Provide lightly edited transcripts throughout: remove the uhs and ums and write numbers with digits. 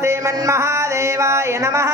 श्रीमन्महादेवाय नमः।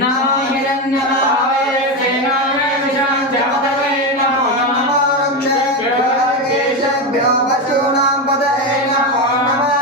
नमो हिरण्यनाभाय सेनाय विशांचपतये नमो नमो रक्षकेशभ्यो पशूनां पतये नमो नमः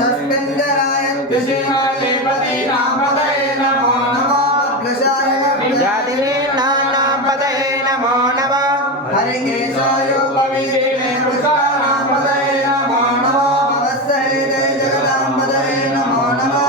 सस्पेन्दराय कृषिमादेपतीनां पतये नमो नमो जातिवीर्णानां पतये नमो नमः हरिकेशाय पवित्रे पुष्पाणां पतये नमो नमो भवस्सहिते जगदां पतये नमो नमः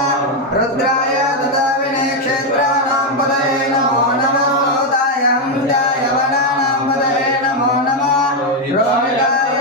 रुद्राय तथा विनयक्षेत्राणां पतये नमो नमः सोदाय हंसाय वनानां पतये नमो नमः रोहिताय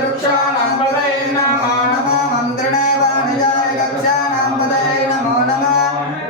वृक्षाणां पतये नमो नमः मन्त्रिणे वाणिजाय कक्षाणां पतये नमो नमः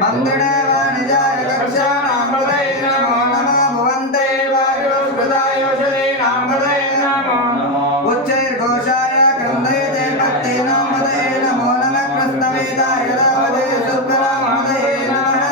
मन्त्रिणे वाणिजाय कक्षाणां पतये नमो नमः भुवन्ते वायुस्पदाय औषधीनां पतये नमो नमः उच्चैर्घोषाय क्रन्दयते भक्तीनां पतये नमो नमः कृष्णवेदाय दावदे सुर्गणां पतये नमः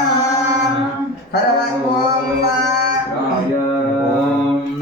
हर ओम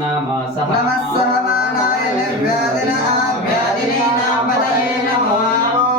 नमः सहमानाय निर्व्याधिन आव्याधिनीनां पतये नमो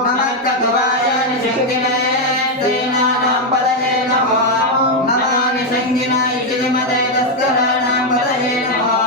नमः कटुवाय निषङ्गिने सेनानां पतये नमो नमः निषङ्गिनाय श्रीमते तस्कराणां पतये नमो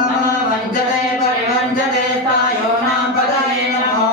नमः वञ्चते परिवञ्चते स्थायोनां पतये नमो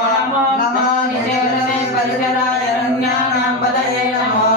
नमः निषेधते परिचराय रण्यानां पतये नमो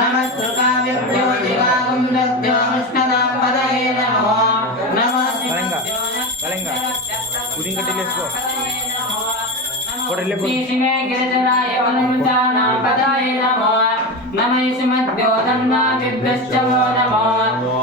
नमः श्रुताव्यभ्यो दिवागुंजभ्यो विष्णुनां पतये नमो नमः गिरिजराय वनमुचानां पतये नमो नमः श्रीमद्भ्यो दन्नादिभ्यश्च वो नमो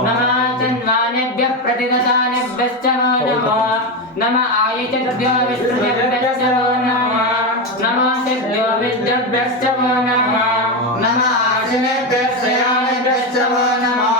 नमः चन्वानेभ्यः प्रतिददानेभ्यश्च वो नमो नमः आयुचभ्यो विष्णुभ्यश्च वो नमो नमः सिद्भ्यो विद्युभ्यश्च वो नमो नमः आशिनेभ्यश्च यानेभ्यश्च वो नमो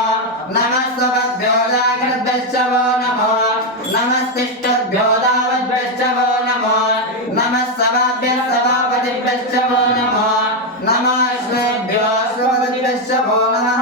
नमः स्वभ्यो जागृभ्यश्च वो नमो नमः तिष्ठभ्यो दावद्भ्यश्च वो नमो नमः सभाभ्यः सभापतिभ्यश्च वो नमो नमः अश्वेभ्यो अश्वपतिभ्यश्च वो नमः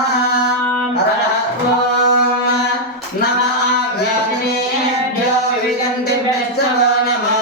नमः आव्याधिनेभ्यो विविधन्तिभ्यश्च वो नमो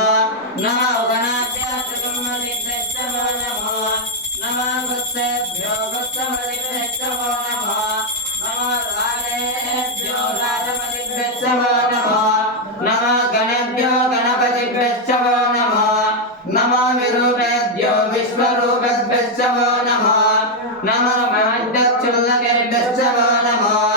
नमः उगणाभ्यः त्रिगुणमदिभ्यश्च वो नमो नमः वत्सेभ्यो वत्समदिभ्यश्च वो नमो नमः राजेभ्यो राजमदिभ्यश्च वो नमो नमः